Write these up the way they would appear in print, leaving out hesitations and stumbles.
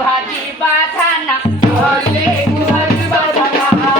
गुहाजी बाधाना भले गुहाजी बाधाना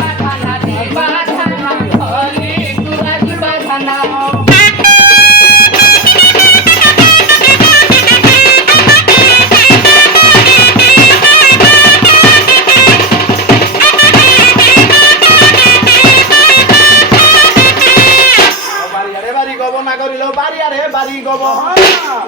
बाधाना दे बाधाना भले गुहाजी बाधाना बारी गब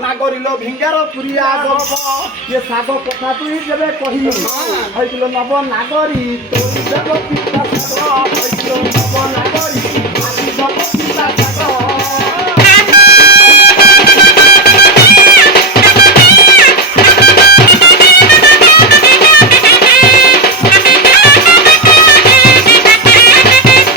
ना करिलो भिंगार पुरिया गब ये साग कथा तु जेबे कहि हइलो नब नागरी तोरी देव पिता साग हइलो नब नागरी आदि देव पिता साग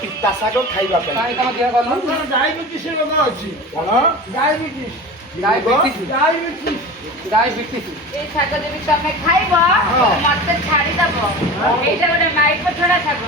पिता साग खाइबा पे काई तम दिया गलो डायबिटीज रोग अछि कोन डायबिटीज ए साग देबी तमे खाइबो मते छाडी दबो एटा गोटे माई पछड़ा साग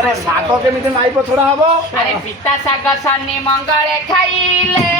अरे साग केमिते माई पछड़ा हबो अरे पिता साग सन्नी मंगळे खाइले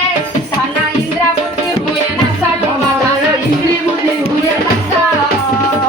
धना इंद्र बुद्धि हुए ना साग माता इंद्र बुद्धि हुए ना साग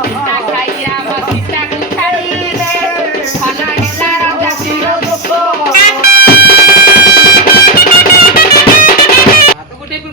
पिता खाइरा बसिता की खाइले धना हेला राजा सिरो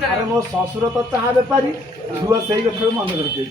अरे मो ससुर तो चाहा बेपारी छुआ सही कथा मन करके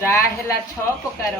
जा हेला छ प्रकार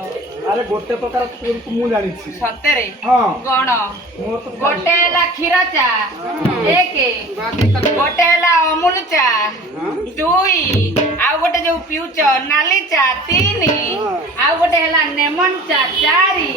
अरे गोटे प्रकार मु जानि छी सतेरे हां गण गोटे हेला क्षीर चा एक गोटे हेला अमूल चा दुई आ गोटे जो पिउच नाली चा तीन आ गोटे हेला लेमन चा चारि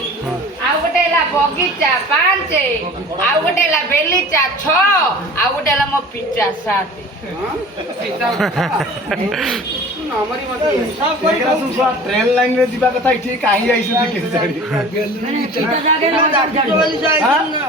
आ गोटे हेला बगीचा पांच आ गोटे हेला बेली चा छ आ गोटे हेला मो पिज्जा सात हमारी मत ट्रेन लाइन में दिबा कथा ठीक काहे आइसे के जानी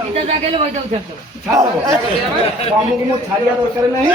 इता जागे ले होइदौ छक हमको मो छाड़िया दरकार नहीं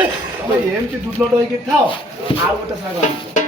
तो एमती दूध लड होई के खाओ आ गोटे साग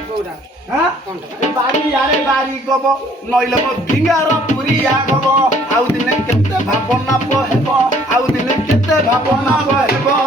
कोडा हां बारी यारे बारी गब नइले मो भिंगार पुरिया गब आउ दिने केते भावना पहेबो आउ दिने केते भावना पहेबो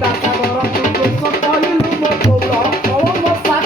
ताता गर तू सो कहिलु मो कोला मो साग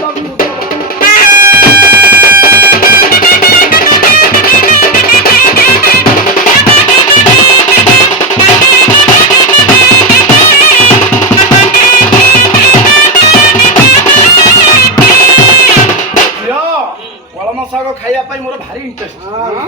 साग खाइया पाई मोर भारी इंटरेस्ट हां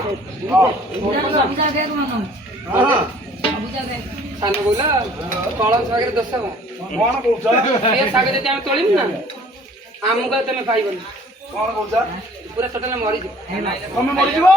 सब जागे को मन हां सब जागे सान बोला कळम सागरे दस कोन कहउछ ए साग जति हम तोलिम ना आमुगा तमे पाइबन कोन कहउछ पूरा टोटल मरि जि तमे मरि जिवो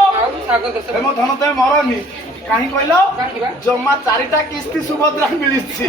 साग दस एमो धन ते मरनी काहे कहलो काहे जम्मा चारिटा किस्ती सुभद्रा मिलिछि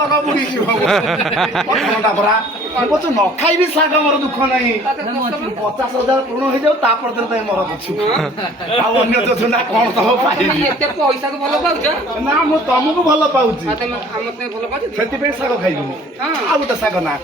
तक बुडी जिवो कोनटा बरा मो तो न खाइबी साग मोर दुख नाही 50,000 पूर्ण हो जाऊ ता पर ते मर दछु आ अन्य जोजना कोन तो पाइबी एते पैसा को भलो पाउछ ना मो तमको भलो पाउछि तमे हमते भलो पाउछ खेती पे साग खाइबी हां आ उटा साग ना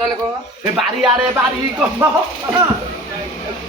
तले को ए बारी आरे बारी को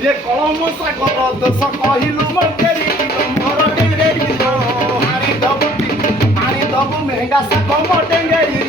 ये कलम साग दस कहिलु मोर केरी मोर डेंगेरी आरी दबु महंगा साग मोर डेंगेरी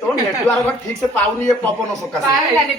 तो नेटवर्क ठीक से पाउनी ये पवन सका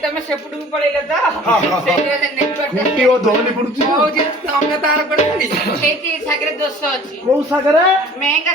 तमे सेपुटू पळेले त सेटिरे नेटवर्क कुटियो धोली पडुची ओ जे हमने तार पडली सेटी सागरे दोष अछि को सागरे महंगा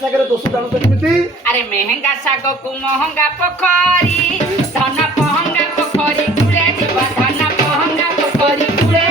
सागरे दोष जानो त किमिति अरे महंगा साग को महंगा पोखरी धन महंगा पोखरी कुळे दिबा धन महंगा पोखरी कुळे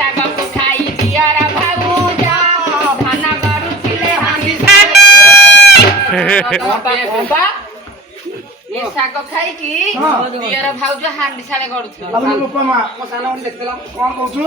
साग को खाई दियारा भाऊजा धन गरुथिले हांदी बाबा ये साग खाई की दियारा भाऊजा हांदी साले गरुथिले आलु रूपमा मो साना उनी देखला कोन कहछु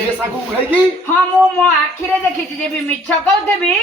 ए साग खाई की हां मो आखिरे देखिछि जे भी मिछ कहू देबी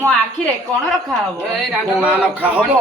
मो आखिरे कोन रखा हबो ए ना ना खा हबो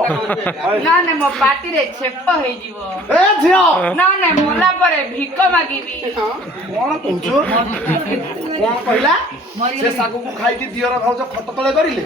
ना ना मो पाटी रे छेप होई जीवो ए झियो ना ना मोला परे भिक मागिबी कोन कहछु कोन कहला ସେ ଶାଗକୁ ଖାଇକି ଦିଅର ଭାଉଜ ଖଟ ତଳେ କରିଲେ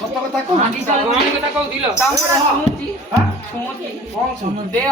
ସତ କଥା କହୁଛି ହାଣ୍ଡି ତଳେ କଣ କଥା କହୁଥିଲ ତମର ଶୁଣୁଛି ହାଁ? ଶୁଣୁଛି କଣ ଶୁଣୁ ଦେହ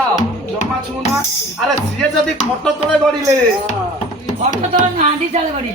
ଜମା ଛୁନା ଆରେ ସିଏ ଯଦି ଖଟ ତଳେ ଗଡ଼ିଲେ ଖଟ ତଳେ ହାଣ୍ଡି ତଳେ ଗଡି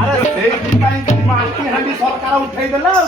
ଆରେ ସେଇଥିପାଇଁ କି ମାଟି ହାଣ୍ଡି ସରକାର ଉଠେଇଦେଲା ଆଉ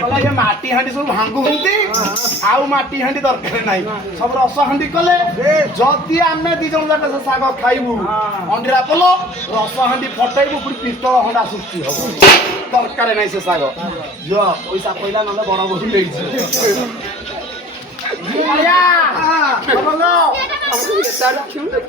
କହିଲା ଇଏ ମାଟି ହାଣ୍ଡି ସବୁ ଭାଙ୍ଗୁଛନ୍ତି ଆଉ ମାଟି ହାଣ୍ଡି ଦରକାର ନାହିଁ ସବୁ ରସ ହାଣ୍ଡି କଲେ ଯଦି ଆମେ ଦି ଜଣ ଯାକ ସେ ଶାଗ ଖାଇବୁ ଅଣ୍ଡିରା ପୋଲ ରସ ହାଣ୍ଡି ଫଟେଇବୁ ପୁଣି ପିତ୍ତଳ ହଣ୍ଡା ସୃଷ୍ଟି ହବ ଦରକାର ନାହିଁ ସେ ଶାଗ ଝିଅ ପଇସା ପଇଲା ନହେଲେ ବଡ ବୋହୁ ନେଇଛି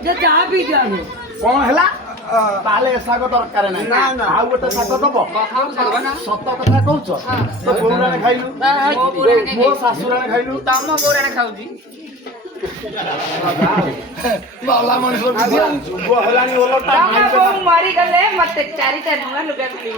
ଯେ ଚାହା ପିଇଦିଅ ଆଗ କଣ ହେଲା ତାହେଲେ ଏ ଶାଗ ଦରକାର ନାହିଁ ଆଉ ଗୋଟେ ଶାଗ ଦବ ସତ କଥା କହୁଛ ତୋ ବୋଉରାଣେ ଖାଇଲୁ ମୋ ଶାଶୁରାଣେ ଖାଇଲୁ ତମ ବୋରାଣେ ଖାଉଛି ଭଲ ମଣିଷ ଯୁଗ ହେଲାଣି ଓଲଟା ତମ ବୋଉ ମରିଗଲେ ମତେ 4ଟା ନୂଆ ଲୁଗା ମିଳିବ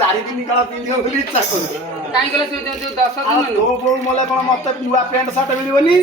ଚାରି ଦିନ କାଳ ପିନ୍ଧିବ ବୋଲି ଇଚ୍ଛା କରୁ କାହିଁ କହିଲ ସେ ଯୋଉ 10 ଆଉ ଦିନ ତୋ ବୋଉ ମଲେ କଣ ମତେ ନୂଆ ପ୍ୟାଣ୍ଟ ସାର୍ଟ ମିଳିବନି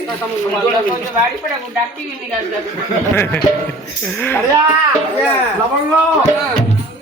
ବାଡି ପଡାକୁ ଡାକିବିନି ଲବଙ୍ଗ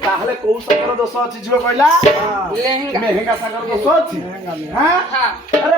ତାହେଲେ କୋଉ ଶାଗର ଦୋଷ ଅଛି ଝିଅ କହିଲା ମେହେଙ୍ଗା ଶାଗର ଦୋଷ ଅଛି ଆରେ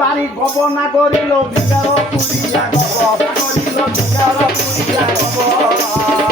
ବାରି ଗବ ନା କରିଲ ଭିକାର ପୁରିଆ ଗବ କରିଲ ଭିକାର ପୁରିଆ ଗବ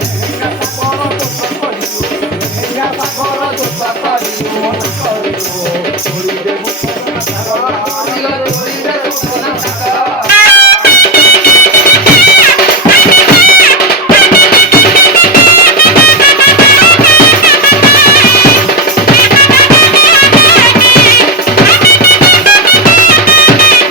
ମେହେଙ୍ଗା ଶାଗର ଦୋଷ କରିଲୁ ମେହେଙ୍ଗା ଶାଗର ଦୋଷ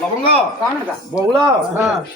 ଲବଙ୍ଗ ବଉଳ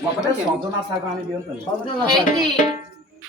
ମତେ ସଜନା ଶାଗ ଆଣି ଦିଅନ୍ତୁ ହେଇଛି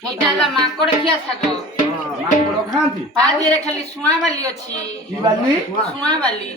ଏଇଟା ହେଲା ମାଙ୍କଡ ଖିଆ ଶାଗ ମାଙ୍କଡ ଖାଆନ୍ତି ତା ଦେହରେ ଖାଲି ଶୁଆଁ ବାଲି ଅଛି କି ବାଲି ଶୁଆଁ ବାଲି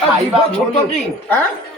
ଖାଇବା ଛୋଟଟି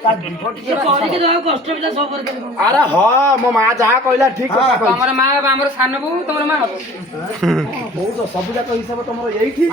ସେ କରିକି ଦେବାକୁ କଷ୍ଟ ପିଲା ସବୁ କରିକି ଆରେ ହଁ ମୋ ମା ଯାହା କହିଲା ଠିକ କଥା କହିଛି ତମର ମା ହବ ଆମର ସାନ ବୋଉ ତମର ମା ହବ ବହୁତ ସବୁ ଯାକ ହିସାବ ତମର ଏଇଠି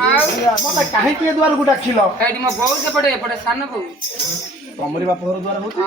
ମତେ କାହିଁକି ଏ ଦୁଆରକୁ ଡାକିଲ ଏଇଠି ମୋ ବୋଉ ସେପଟେ ଏପଟେ ସାନ ବୋଉ ତମରି ବାପ ଘର ଦ୍ୱାର ହଉଛି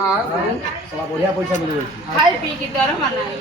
ସବା ବଢିଆ ପଇସା ମିଳିବ ଖାଇ ପିଇକି ଦରମା ନାହିଁ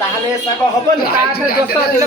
ତାହେଲେ ଏ ଶାଗ ହବନି ତାଠୁ ଦୋଷ ଥିଲେ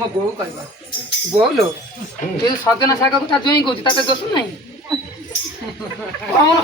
ମୋ ବୋଉ କହିବ ବୋଉ ଲୋ ଏ ସଜନା ଶାଗକୁ ତା ଜୋଇଁ କହୁଛି ତାতে ଦୋଷ ନାହିଁ କଣ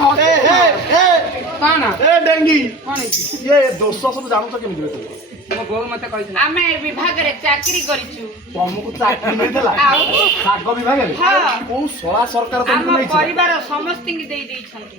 କଣ ଏ ଡେଙ୍ଗି କଣ ହେଇଛି ଇଏ ଦୋଷ ସବୁ ଜାଣୁଛ କେମିତି ବେ ତମେ? ମୋ ବୋଉ ମତେ କହିଥିଲା ଆମେ ବିଭାଗରେ ଚାକିରି କରିଛୁ ତମକୁ ଚାକିରି ମିଳିଥିଲା ଆଉ ଶାଗ ବିଭାଗରେ ହଁ। କୋଉ ଶଳା ସରକାର ତମକୁ ଆମ ନେଇଛି ପରିବାର ସମସ୍ତଙ୍କୁ ଦେଇ ଦେଇଛନ୍ତି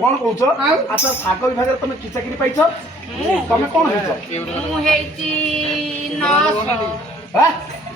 କଣ କହୁଛ ଆଚ୍ଛା ଶାଗ ବିଭାଗରେ ତମେ କି ଚାକିରି ପାଇଛ ତମେ କଣ ହେଇଛ ମୁଁ ହେଇଛି 900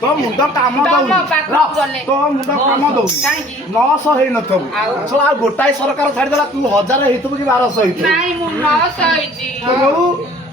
ତୋ ମୁଣ୍ଡ କାମ ତମ ଦଉନି ପାଖକୁ ଗଲେ। ତୋ ମୁଣ୍ଡ କାମ ଦଉନି କାହିଁକି 900 ହେଇନଥିବୁ ଶଳା ଆଉ ଗୋଟାଏ ସରକାର ଛାଡିଦେଲା ତୁ 1000 ହେଇଥିବୁ କି 1200 ହେଇଥିବୁ ନାଇଁ ମୁଁ 900 ହେଇଛି ତୋ ବୋଉ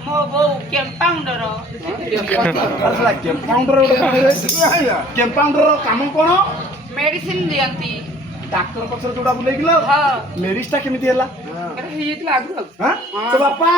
ମୋ ବୋଉ କେମ୍ପାଉଣ୍ଡର କେମ୍ପାଉଣ୍ଡର କାମ କଣ ମେଡିସିନ ଦିଅନ୍ତି ଡାକ୍ତର ପଛରେ ଯୋଉଟା ବୁଲେଇକିଲ ହଁ ମେରିଜ ଟା କେମିତି ହେଲା ହେଇଯାଇଥିଲା ଆଗରୁ ତୋ ବାପା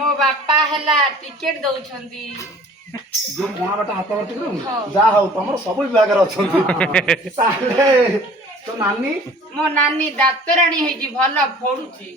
ମୋ ବାପା ହେଲା ଟିକେଟ ଦଉଛନ୍ତି ଯୋଉ କଣା ବାଟା ହାତ ଭର୍ତ୍ତି କରୁ ଯାହା ହଉ ତମର ସବୁ ବିଭାଗରେ ଅଛନ୍ତି ତାହେଲେ ତୋ ନାନୀ ମୋ ନାନୀ ଡାକ୍ତରାଣୀ ହେଇଛି ଭଲ ପଢୁଛି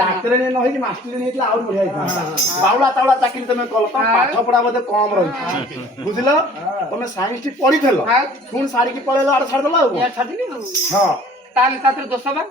ଡାକ୍ତରାଣୀ ନ ହେଇକି ମାଷ୍ଟରାଣୀ ହେଇଥିଲା ଆହୁରି ବଢିଆ ହେଇଥାନ୍ତା ବାଉଳା ତାଉଳା ଚାକିରି ତମେ କଲ ତମ ପାଠ ପଢା ବୋଧେ କମ ରହିଛି ବୁଝିଲ ତମେ ସାଇନ୍ସ ଟି ପଢିଥିଲ ପୁଣି ସାରିକି ପଳେଇଲ ଆଡେ ଛାଡିଦେଲ ଆଉ କଣ? ହଁ ତାହେଲେ ତାଥିରେ ଦୋଷ ବା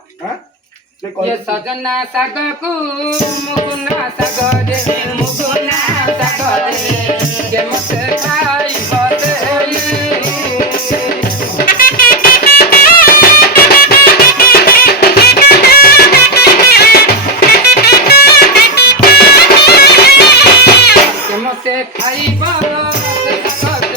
ସେ ये କହିଲେ सजना सागकु मुगुना सागरे मुगुना सागरे के मत खाई बतेली के मत खाई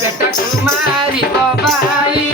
बेटा कुमारी बाबाई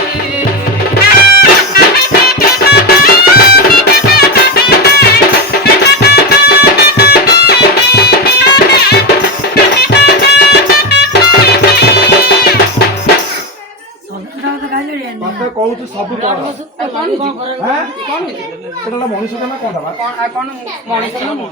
କଣ ହେଇଛି? হ্যাঁ କଣ ହେଇଛି? এটা হলো মনীষ না কোনটা বা କଣ ମଣିଷ ନା ମୁଁ?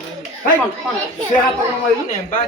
এই সে হাত কোন মাইলু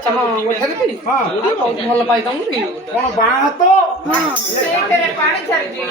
ତମ ଉଠା ଦେବି? হ্যাঁ ବହୁତ ଭଲ ପାଇ ତମକୁ কোন বাঁ হাত ସେଇଥିରେ ପାଣି ଛାଡିଛି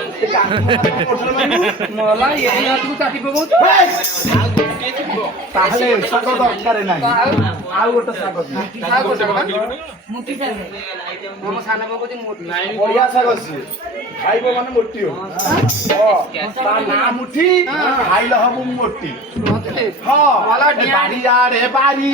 ମଲା ଏଇ ହାତକୁ ଚାଟି ପକଉଛୁ। তাহলে শাগ দরকার নাই ଆଉ ଗୋଟେ ଶାଗ ଦିଅ ଆଉ ଗୋଟେ କଥା, ମୁଠି ଶାଗ ମୋ ସାନ ବୋଉ କହୁଛି ମୋଟି। ବଢିଆ ଶାଗ ସିଏ ଖାଇବ ମାନେ ମୋଟି ହବ ତା ନାଁ ମୁଠି ଖାଇଲେ ହବ ମୋଟି ମତେ ହଁ ମଲା ଡିଆଁ ବାড়ি আরে বাড়ি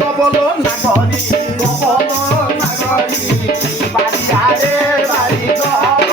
কবল নাগরি কবল নাগরি বাড়ি আরে বাড়ি কবল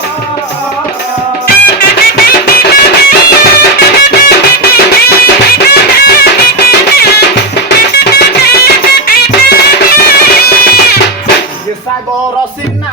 যে সাগর সিনা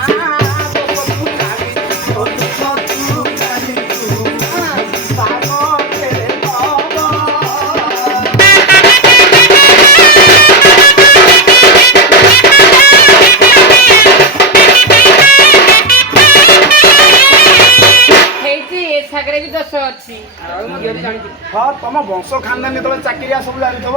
ହେଇଛି ଏ ଶାଗରେ ବି ଦୋଷ ଅଛି ଆଉ ମୁଁ ଝିଅଟି ଜାଣିଛି। ହଁ ତମ ବଂଶ ଖାନଦାନ ଯେତେବେଳେ ଚାକିରିଆ ସବୁ ଜାଣିଥିବ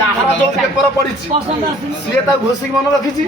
ଯାହାର ଯୋଉ ପେପର ପଡିଛି ପସନ୍ଦ ଆସୁନି ସିଏ ତାକୁ ଘୋଷିକି ମନେ ରଖିଛି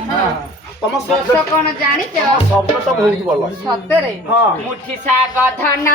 ତମ ଦୋଷ କଣ ଜାଣିଛ ଶବ୍ଦ ତ ବହୁତ ଭଲ ସତରେ ହଁ ମୁଠି ଶାଗ ଧନ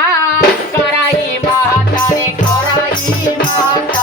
କରାଇ ମହାତରେ କରାଇ ମହାତ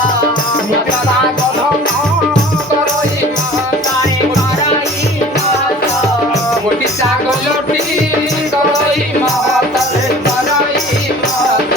ମୁଠି ଶାଗ ଧନ କରାଇ ମହାତରେ କରାଇ ମହାତ ମୋଟି ଶାଗ ଲୋଟି କରଇ ମହାତରେ କରଇ ମହାତ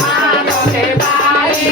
ମାନତେ ବାଇ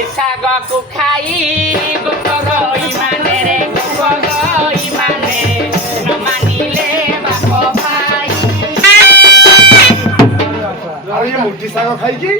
ଏ ଶାଗକୁ ଖାଇ ଗୋପ ଗଇ ମାନେ ରେ ଗୋପ ଗଇ ମାନେ ନ ମାନିଲେ ବାପ ଭାଇ ଆଉ ଇଏ ମୁଠି ଶାଗ ଖାଇକି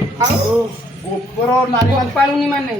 ଗୋପର ନାରୀ ମାନେ ପାଳୁନି ମାନେ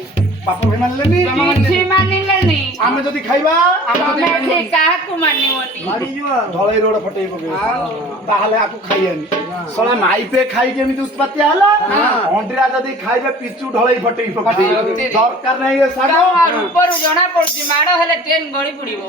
ବାପ ଭାଇ ମାନିଲେନି କିଛି ମାନିଲେନି ଆମେ ଯଦି ଖାଇବା ତମେ ଏଠି କାହାକୁ ମାନିବନି ଢଳେଇ ରୋଡ ଫଟେଇ ପକେଇବା ତାହେଲେ ଆକୁ ଖାଇବାନି ଶଳା ମାଇପେ ଖାଇକି ଏମିତି ଉତ୍ପାତିଆ ହେଲା ଅଣ୍ଡିରା ଯଦି ଖାଇବେ ପିଚୁ ଢଳେଇ ଫଟେଇ ପକେଇବେ ଦରକାର ନାହିଁ ଏ ଶାଗ ତମ ରୂପରୁ ଜଣା ପଡୁଛି ମାଡ ହେଲେ ଟ୍ରେନ ଗଳି ପଡିବ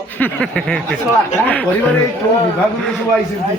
ଶଳା କଣ କରିବାରେ ଏଇ କୋଉ ବିଭାଗରୁ ସବୁ ଆଇଛନ୍ତି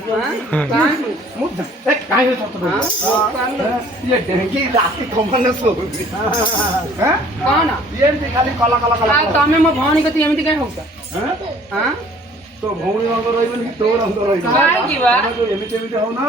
ମୁଁ ଏ କାହିଁକି ସତ ଇଏ ଡେଙ୍ଗି ରାତି କମାନେ ଶୋଉଛି କଣ ଏମିତି ଖାଲି କଲା କଲା କଲା ଆଉ ତମେ ମୋ ଭଉଣୀ କତି ଏମିତି କାହିଁ ହଉଛ? ହାଁ? ହଁ ତୋ ଭଉଣୀ ରଙ୍ଗ ରହିବନି କି ତୋ ରଙ୍ଗ ରହିବ କାହିଁକି ବା? ତମେ ଯୋଉ ଏମିତି ଏମିତି ହଉନ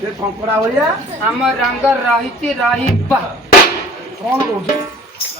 ସେ କଙ୍କଡା ଭଳିଆ ଆମ ରଙ୍ଗ ରହିଛି ରହିବା। କଣ କହୁଛୁ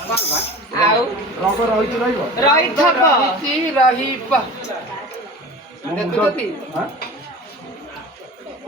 କଣ ବା? ଆଉ ରଙ୍ଗ ରହିଛି ରହିବ ରହିଥବ ରହିଛି ରହିବା। ମୋ ଦେଖୁଛ ମୁଣ୍ଡ- କି? ହାଁ?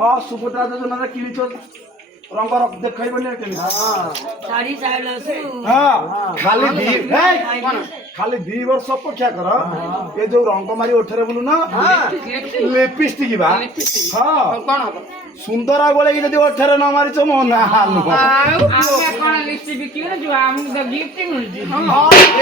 ହଁ ସୁଭଦ୍ରା ଯୋଜନାରେ କିଣିଛ ରଙ୍ଗ ଦେଖେଇବନି କେମିତି ଶାଢୀ ସାଇଡ୍ ଆସୁ ହଁ ଖାଲି ଖାଲି 2 ବର୍ଷ ଅପେକ୍ଷା କର ଏ ଯୋଉ ରଙ୍ଗ ମାରି ଓଠରେ ବୁଲୁନ ଲିପିଷ୍ଟିକ ବା ହଁ କଣ ହବ? ସୁନ୍ଦର ଗୋଳେଇକି ଯଦି ଓଠରେ ନ ମାରିଛ ମୋ ନାଁ ନୁହଁ ଆଉ ଆମେ କଣ ଲିଷ୍ଟ ବିକିବୁ ଯୋଉ ଆମକୁ ତ ଗିଫ୍ଟ ମିଳୁଛି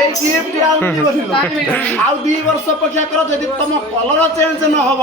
ଏଇ ଗିଫ୍ଟ ଆଉ 2 ବର୍ଷ ଅପେକ୍ଷା କର ଯଦି ତମ କଲର ଚେଞ୍ଜ ନ ହବ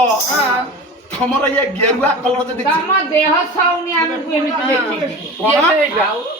ତମର ଇଏ ଗେରୁଆ କଲର ଯଦି ତମ ଦେହ ସଉନି ଆମକୁ ଏମିତି ଦେଖିକି କଣ?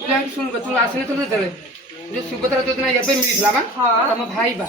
ପିଲାଙ୍କୁ ଶୁଣ ତୁ ଆସିନଥିଲୁ ଯେତେବେଳେ ଯୋଉ ସୁଭଦ୍ରା ଯୋଜନା ଏବେ ମିଳିଥିଲା ବା ତମ ଭାଇ ବା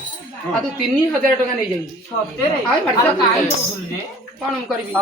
ଆଉ ତୁ 3000 ଟଙ୍କା ନେଇଯାଇଛି। ସତରେ ଆଉ ମାଡି ଆଉ ସାରିଲା। କାହିଁ ଦଉଥିଲୁ ଯେ? କଣ ମୁଁ କରିବି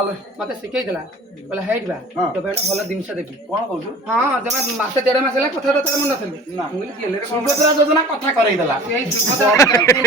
ମତେ ଶିଖେଇଥିଲା କହିଲା ହେଇଟି ବା ହଁ। ତୋ ପାଇଁ ଗୋଟେ ଭଲ ଜିନିଷ ଦେବି। କଣ କହୁଛୁ ହଁ ଜମା ମାସେ 1.5 ମାସ ହେଲା କଥା ତୋର ମନେ ନଥିଲି ନା। ମୁଁ କହିଲି ଗେଲେରେ କଣ ସୁଭଦ୍ରା ଯୋଜନା କଥା କରେଇଦେଲା ସେଇ ସୁଭଦ୍ରା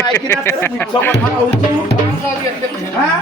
ମାଇକିନା ମିଛ କଥା କହୁଛୁ ଏଇ, ହାଁ?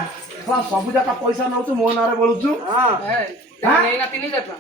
ଶଳା ସବୁ ଯାକ ପଇସା ନଉଛୁ ମୋ ନାଁରେ ବଳୁଛୁ ନେଇନା 3000 ଟଙ୍କା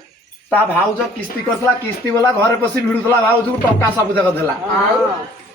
ତା ଭାଉଜ କିସ୍ତି କରିଥିଲା କିସ୍ତି ବୋଲା ଘରେ ପଶି ଭିଡୁଥିଲା ଭାଉଜକୁ ଟଙ୍କା ସବୁ ଯାକ ଦେଲା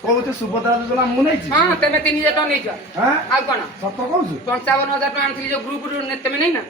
କହୁଛୁ ସୁଭଦ୍ରା ଯୋଜନା ମୁଁ ନେଇଛି ହଁ ତମେ 3000 ଟଙ୍କା ନେଇଛ ହାଁ? ଆଉ କଣ ସତ କହୁଛୁ 55000 ଟଙ୍କା ଆଣିଥିଲି ଯୋଉ ଗ୍ରୁପରୁ ତମେ ନେଇନା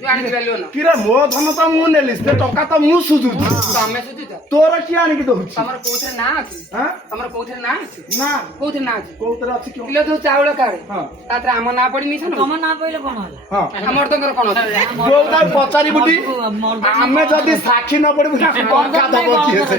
ଯୋଉ ଆଣିଥିଲି ଲୋନ କିରେ ମୋ ଧନ ତ ମୁଁ ନେଲି ସେ ଟଙ୍କା ତ ମୁଁ ସୁଝୁଛି ତମେ ସୁଝୁଛ ତୋର କିଏ ଆଣିକି ଦଉଛି ତମର କୋଉଥିରେ ନାଁ ଅଛି ହଁ ତମର କୋଉଥିରେ ନାଁ ଅଛି ନା କୋଉଥିରେ ନାଁ ଅଛି କୋଉଥିରେ ଅଛି କି କିଲୋ ଯୋଉ ଚାଉଳ କାଳେ ହଁ ତାଥିରେ ଆମ ନାଁ ପଡିନି ସାନ ତମ ନାଁ କହିଲେ କଣ ହେଲା? ହଁ ଆମର ତାଙ୍କର କଣ ଅଛି ବୋଉ ତାକୁ ପଚାରିବୁଟି ମର୍ଦ୍ଦ- ଆମେ ଯଦି ସାକ୍ଷୀ ନ ପଡିବୁ ନା ଟଙ୍କା ଦବ କିଏ ସେ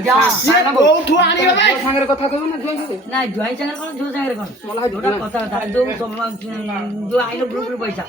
ଇଏ କୋଉଠୁ ଆଣିବ ବେ? ଝିଅ ସାଙ୍ଗରେ କଥା କହିବୁ ନା ଝିଅ ସାଙ୍ଗରେ ନାଇଁ ଜୁଆଇ ସାଙ୍ଗରେ କଣ ଝିଅ ସାଙ୍ଗରେ କଣ ମଲା ଯୋଉଟା କଥାବାର୍ତ୍ତା ଯୋଉ ଆଇନ ଗ୍ରୁପରୁ ପଇସା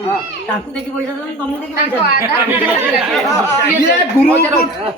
ତାକୁ ଦେଖି ପଇସା ଦେବନି ତମକୁ ଦେଖି ତାଙ୍କ ପଇସା ଆଧାର ଇଏ ଗ୍ରୁପ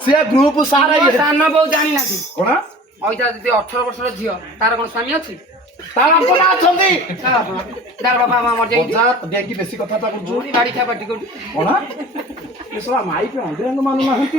ସେ ଗ୍ରୁପ ସାରା ମୋ ଇଏ ସାନ ବୋଉ ଜାଣିନାହାନ୍ତି କଣ ଅଇତା ଯଦି 18 ବର୍ଷର ଝିଅ ତାର କଣ ସ୍ୱାମୀ ଅଛି ତା ବାପା ମା ଅଛନ୍ତି ତାର ବାପା ମା ମରିଯାଇଛନ୍ତି ଅଜା ଦେଇକି ବେଶୀ କଥାବାର୍ତ୍ତା କରୁଛୁ ବାଡି ଖା ପାଟି କୋଉଠି କଣ ଏ ଶଳା ମାଇକି ଅଣ୍ଡିରାଙ୍କୁ ମାନୁନାହାନ୍ତି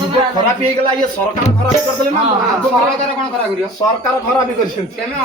ଯୁଗ ଖରାପ ହେଇଗଲା ଇଏ ସରକାର ଖରାପ କରିଦେଲେ ନା ସରକାର କଣ ଖରା କରିବ ସରକାର ଖରାପ କରିଛନ୍ତି ତେମେ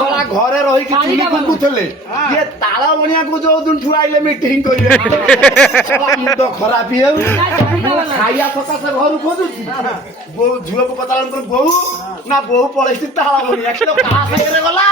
ଶଳା ଘରେ ରହିକି ଚୁଲି ଫୁଙ୍କୁଥିଲେ ଇଏ ତାଳ ବଣିଆକୁ ଯୋଉ ଦିନ ଠୁଆଇଲେ ମିଟିଂ କରିବେ ଶଳା ମୁଣ୍ଡ ଖରାପ ହେଇଯାଉ ଖାଇବା ସକାଶେ ଘରୁ ଖୋଜୁଛି ବୋଉ ଝିଅକୁ ପଚାରନ୍ତୁ ବୋଉ ନା ବୋଉ ପଳେଇଛି ତାଳ ବଣିଆ କିନ୍ତୁ କାହା ସାଙ୍ଗରେ ଗଲା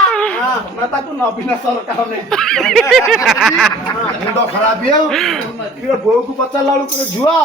ନା ତାକୁ ନବୀନ ସରକାର ନେଇ ମୁଣ୍ଡ ଖରାପ ହେଇଯାଉ ବୋଉକୁ ପଚାରିଲା ବେଳକୁ ଝୁଅ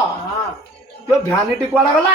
ତୋ ଭ୍ୟାନିଟି କୁଆଡେ ଗଲା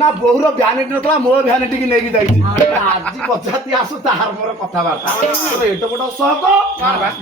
ନା ବୋଉର ଭ୍ୟାନିଟି ନଥିଲା ମୋ ଭ୍ୟାନିଟି କି ନେଇକି ଯାଇଛି ଆଜି ପଚାରି ଆସୁ ତାହାର ମୋର କଥାବାର୍ତ୍ତା ତୋର ଏତେ ବଡ ସହକ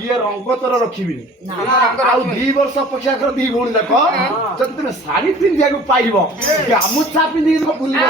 ଇଏ ରଙ୍ଗ ତୋର ରଖିବିନି ଆଉ 2 ବର୍ଷ ଅପେକ୍ଷା କର 2 ଭଉଣୀ ଦେଖ ଯଦି ତମେ ଶାଢୀ ପିନ୍ଧିବାକୁ ପାଇବ ଗାମୁଛା ପିନ୍ଧିକି ତମେ ବୁଲିବ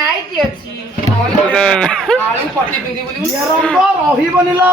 ନାଇଟି ଅଛି ଆଳୁ ପଟି ପିନ୍ଧି ବୁଲିବୁ ଇଏ ରଙ୍ଗ ରହିବନି ଲୋ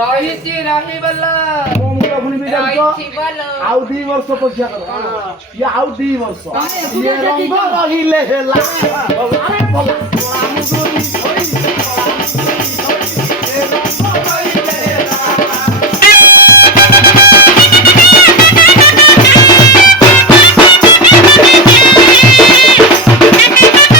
ରହିଛି ରହିବଲ ମୋ ମୁଣ୍ଡ ପୁଣି ବି ଜାଣିଛ ରହିଛି ଭଲ ଆଉ 2 ବର୍ଷ ଅପେକ୍ଷା କର ଇଏ ଆଉ 2 ବର୍ଷ ଇଏ ରଙ୍ଗ ରହିଲେ ହେଲା ଆରେ ଭଲ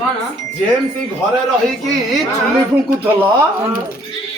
କଣ ଯେମିତି ଘରେ ରହିକି ଚୁଲି ଫୁଙ୍କୁଥଲ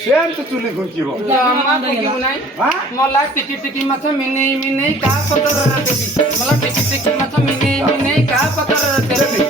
ସେମିତି ଚୁଲି ଫୁଙ୍କିବ ଜମା ଫୁଙ୍କିବୁ ନାହିଁ ହାଁ? ମଲା ଟିକି ଟିକି ମାଛ ମିନେଇ ମିନେଇ କା ପତରରେ ଦେବି ମଲା ଟିକି ଟିକି ମାଛ ମିନେଇ ମିନେଇ କା ପତରରେ ଦେବି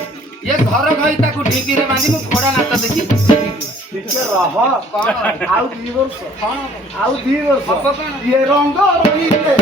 ଏ ଘର ଘଇ ତାକୁ ଢିଙ୍କିରେ ବାନ୍ଧି ମୁଁ ଘୋଡ଼ା ନାଟ ଦେଖି ଟିକେ ରହ କଣ ଆଉ 2 ବର୍ଷ କଣ ଆଉ 2 ବର୍ଷ ହବ କଣ? ଇଏ ରଙ୍ଗ ରହିଲେ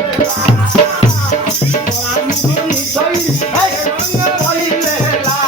ରହିଲେ ହେଲା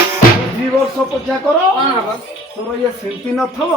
ଅପେକ୍ଷା କର କଣ ହବ ତୋର ଇଏ ସେମିତି ନଥିବ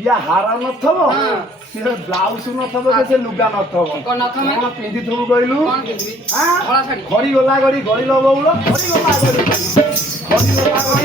ଇଏ ହାର ନଥିବ ସିଏ ବ୍ଲାଉଜ ନଥିବ କି ସେ ଲୁଗା ନଥିବ କଣ ନଥିବ? କଣ ପିନ୍ଧିଥିବୁ କହିଲୁ କଣ ପିନ୍ଧିବି ଆଁ? ଧଳା ଶାଢୀ ଘଡି ଗଲା ଗଡି ଗଡି ଲଗଉଳ ଘଡି ଗଲା ଗଡି